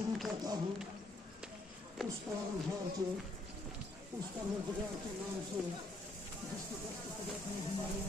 شروع کرتا ہوں اس پروردگار کے اس پروردگار کے نام سے جس کی قدرت میں ہمارے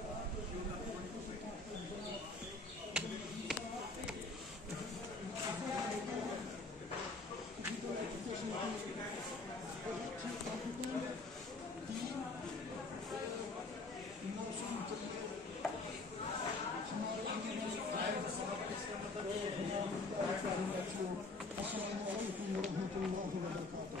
السلام علیکم ورحمۃ اللہ وبرکاتہ.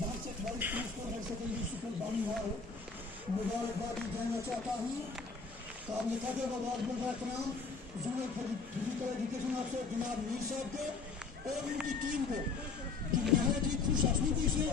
باسط ہائی سیکنڈری اسکول بانیہال مبارکبادی دینا چاہتا ہوں. قابل قدر و معزز احترام زونل فزیکل ایجوکیشن افسر جناب میر صاحب کو اور ان کی ٹیم کو کہ نہایت ہی خوش قسمتی سے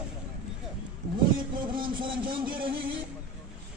وہ یہ پروگرام سر انجام دے رہے ہیں.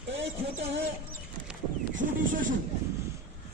ایک ہوتا ہے چھوٹی سیشن،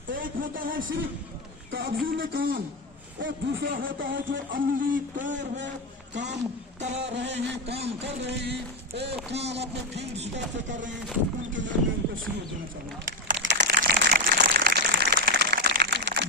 ایک ہوتا ہے صرف کاغذوں میں کام، اور دوسرا ہوتا ہے جو عملی طور وہ کام کرا رہے ہیں، کام کر رہے ہیں اور کام اپنے فیلڈ اسٹاف سے کر رہے ہیں. ان کے لیے میں ان کو سلوٹ دینا چاہوں گا.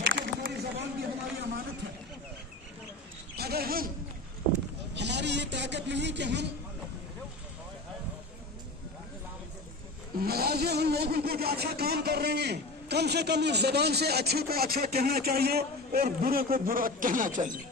بچوں ہماری زبان بھی ہماری امانت ہے. اگر ہماری یہ طاقت نہیں کہ ہم نوازے ان لوگوں کو جو اچھا کام کر رہے ہیں، کم سے کم اس زبان سے اچھے کو اچھا کہنا چاہیے اور برے کو برا کہنا چاہیے.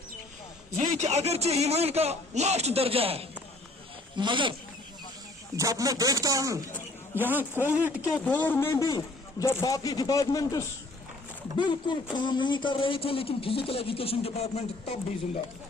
یہ کہ اگرچہ ایمان کا لاسٹ درجہ ہے، مگر جب میں دیکھتا ہوں یہاں کووڈ کے دور میں بھی جب باقی ڈپارٹمنٹس بالکل کام نہیں کر رہے تھے لیکن فزیکل ایجوکیشن ڈپارٹمنٹ تب بھی زندہ تھا.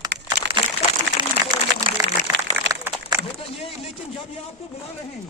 بیٹا یہ لیکن جب یہ آپ کو بلا رہے ہیں،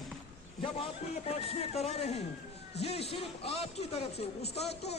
جب آپ کو یہ پارٹیسپیٹ کرا رہے ہیں، یہ صرف آپ کی طرف سے استاد تو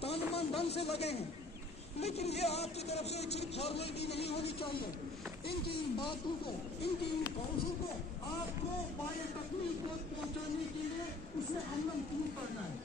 تن من دھن سے لگے ہیں، لیکن یہ آپ کی طرف سے ایک صرف فارمیلٹی نہیں ہونی چاہیے. ان کی ان باتوں کو، ان کی ان کاؤنسل کو آپ کو پائے تکمیل کو پہنچانے کے لیے اس میں عمل پور کرنا ہے.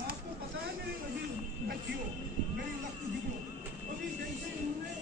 آپ کو پتا ہے میری عزیز بچیوں، میری لخت جگروں، ابھی جیسے انہوں نے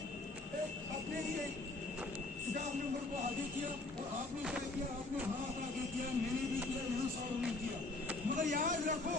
اپنے لیے اسٹاف ممبر کو آگے کیا اور آپ نے کیا کیا، آپ نے ہاتھ آگے کیا، میں نے بھی کیا، یہاں ساروں نے کیا. مگر یاد رکھو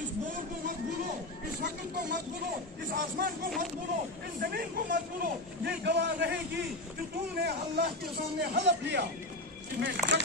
اس بور کو مت بھولو، اس وقت کو مت بھولو، اس آسمان کو مت بھولو، اس زمین کو مت بھولو. یہ گواہ رہے گی کہ تم نے اللہ کے سامنے حلف لیا کہ میں جب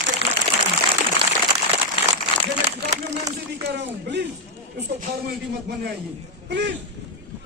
میں کتاب میں سے بھی کہہ رہا ہوں، پلیز اس کو فارمیلٹی مت بنائیے، پلیز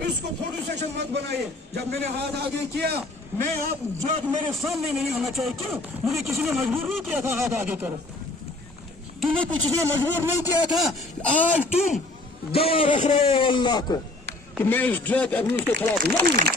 اس کو فوٹو سیکشن مت بنائیے. جب میں نے ہاتھ آگے کیا، میں آپ جو میرے سامنے نہیں آنا چاہیے. کیوں؟ مجھے کسی نے مجبور نہیں کیا تھا ہاتھ آگے کرو، تمہیں کسی نے مجبور نہیں کیا تھا. آج تم گواہ رکھ رہے ہو اللہ کو کہ میں اس ڈرگ ابیوز کے خلاف لڑوں گی.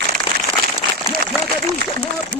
یہ ڈرگ ابیوز کے خلاف،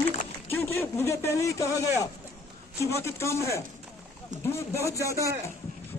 کیونکہ مجھے پہلے ہی کہا گیا کہ وقت کم ہے، دودھ بہت زیادہ ہے،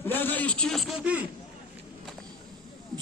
لہذا اس چیز کو بھی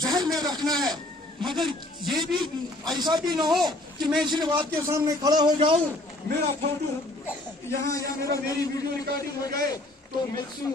ذہن میں رکھنا ہے. مگر یہ بھی ایسا بھی نہ ہو کہ میں صرف آپ کے سامنے کھڑا ہو جاؤں، میرا فوٹو یہاں یا میری ویڈیو ریکارڈنگ ہو جائے تو میکسیمم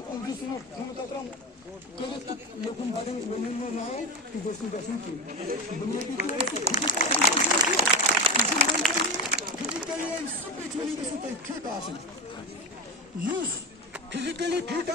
فزیکلی فٹ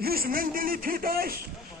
اس مینٹلی فٹ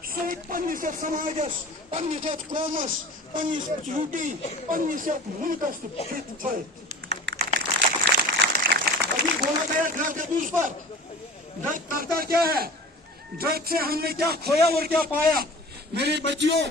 سو پنس یتھ سماجس، پنس یتھ قومس، پنس یتھ یوٹی، پنس یتھ ملکس فٹ تھٲیِتھ. ابھی بولا گیا ڈرگ ابیوز پر. ڈرگ کرتا کیا ہے؟ ڈرگ سے ہم نے کیا کھویا اور کیا پایا؟ میری بچیوں،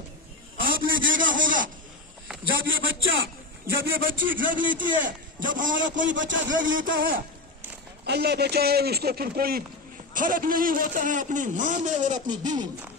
آپ نے دیکھا ہوگا جب یہ بچی ڈرگ لیتی ہے، جب ہمارا کوئی بچہ ڈرگ لیتا ہے، اللہ بچائے اس کو پھر کوئی فرق نہیں ہوتا ہے اپنی ماں میں اور اپنی بیوی میں.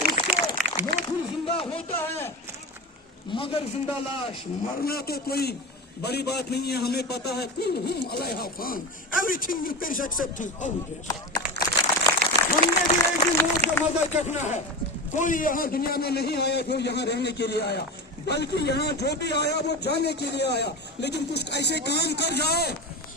اس کو وہ پھر زندہ ہوتا ہے، مگر زندہ لاش. مرنا تو کوئی بڑی بات نہیں ہے، ہمیں پتا ہے کل ہم علیہا فان، everything will perish except his out. ہم نے بھی ایک دن موت کا مزہ چکھنا ہے. کوئی یہاں دنیا میں نہیں آیا جو یہاں رہنے کے لیے آیا، بلکہ یہاں جو بھی آیا وہ جانے کے لیے آیا. لیکن کچھ ایسے کام کر جاؤ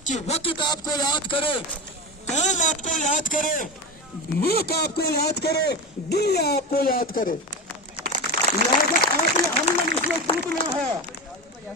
کہ وقت آپ کو یاد کرے، کام آپ کو یاد کرے، ملک آپ کو یاد کرے، دنیا آپ کو یاد کرے. لہذا آپ نے ہم نے اس میں ڈوبنا ہے.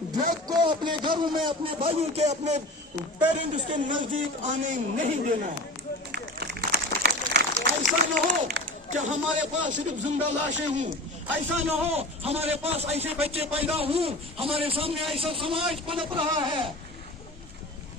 ڈرگ کو اپنے گھروں میں اپنے بھائیوں کے اپنے پیرنٹس کے نزدیک آنے نہیں دینا ہے. ایسا نہ ہو کہ ہمارے پاس صرف زندہ لاشیں ہوں، ایسا نہ ہو ہمارے پاس ایسے بچے پیدا ہوں، ہمارے سامنے ایسا سماج پنپ رہا ہے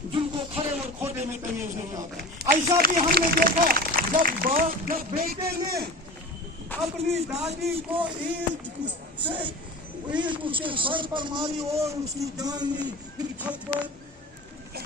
جن کو کھڑے اور کھوٹے میں تمیز نہیں آتا. ایسا بھی ہم نے دیکھا جب بیٹے نے اپنی دادی کو اینٹ اس کے سر پر ماری اور اس کی جان لی، پھر چھت پر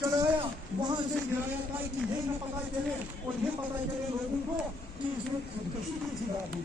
چڑھایا، وہاں سے گرایا تاکہ یہ نہ پتا چلے اور یہ پتا چلے لوگوں کو کہ اس نے خودکشی کی تھی دادی.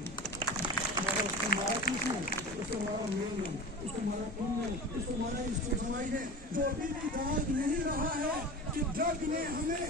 مگر اس کو مارا کس نے؟ اس کو مارا میل نے، اس کو مارا خون نے، اس کو مارا اس کی سمائی نے، جو ابھی بھی یاد نہیں رہا ہے کہ ڈرگ نے ہمیں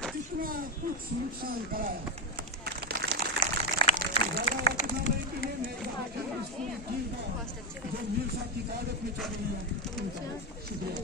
کتنا کچھ نقصان کرایا. زیادہ وقت نہ لے کے لیے میں اس پوری ٹیم کا جو میر صاحب کی قیادت میں چل رہی ہے، شکریہ.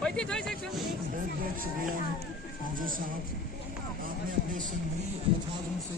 بہت بہت شکریہ حاجی صاحب. آپ نے اپنے سنگی الفاظوں سے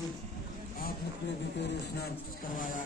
آپ لوگ کو ڈیکوریشن کروایا،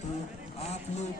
تو آپ لوگ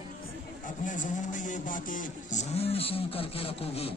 اپنے ذہن میں یہ باتیں ذہن نشین کر کے رکھو گے.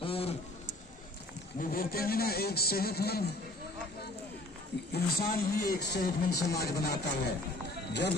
اور وہ بولتے ہیں نا، ایک صحت مند انسان ہی ایک صحت مند سماج بناتا ہے. جب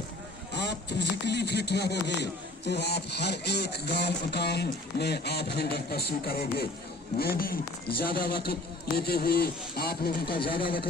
آپ فزیکلی فٹ رہو گے تو آپ ہر ایک کام میں آپ 100% کرو گے. وہ بھی زیادہ وقت لیتے ہوئے، آپ لوگوں کا زیادہ وقت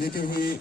لیتے ہوئے،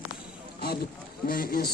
اب میں اس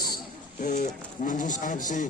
منظور صاحب سے